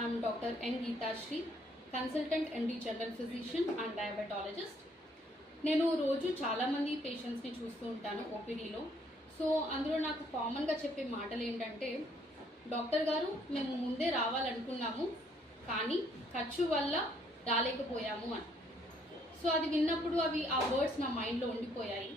I'm Dr. N. Geeta Shri, Consultant MD General Physician and Diabetologist. నేను రోజు చాలామంది పేషెంట్స్ని చూస్తూ ఉంటాను ఓపీడీలో. సో అందులో నాకు కామన్గా చెప్పే మాటలు ఏంటంటే, డాక్టర్ గారు మేము ముందే రావాలనుకున్నాము కానీ ఖర్చు వల్ల రాలేకపోయాము అని. సో అది విన్నప్పుడు ఆ వర్డ్స్ నా మైండ్లో ఉండిపోయాయి.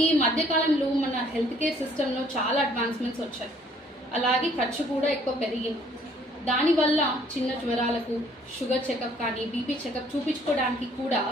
ఈ మధ్యకాలంలో మన హెల్త్ కేర్ సిస్టంలో చాలా అడ్వాన్స్మెంట్స్ వచ్చాయి, అలాగే ఖర్చు కూడా ఎక్కువ పెరిగింది. దానివల్ల చిన్న జ్వరాలకు షుగర్ చెకప్ కానీ బీపీ చెకప్ చూపించుకోవడానికి కూడా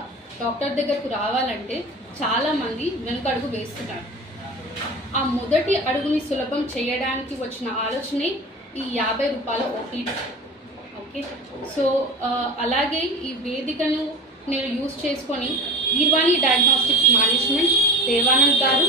డాక్టర్ దగ్గరకు రావాలంటే చాలామంది వెనుకడుగు వేస్తున్నారు. ఆ మొదటి అడుగుని సులభం చేయడానికి వచ్చిన ఆలోచనే ఈ 50 రూపాయల ఓపీడీ. ఓకే, సో అలాగే ఈ వేదికను నేను యూజ్ చేసుకొని గీర్వాణి డయాగ్నోస్టిక్స్ మేనేజ్మెంట్ దేవానంద్ గారు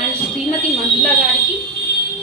అండ్ శ్రీమతి మంజుల గారికి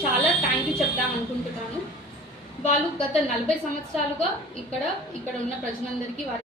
చాలా థ్యాంక్ యూ చెప్దామనుకుంటున్నాను. వాళ్ళు గత 40 సంవత్సరాలుగా ఇక్కడ ఉన్న ప్రజలందరికీ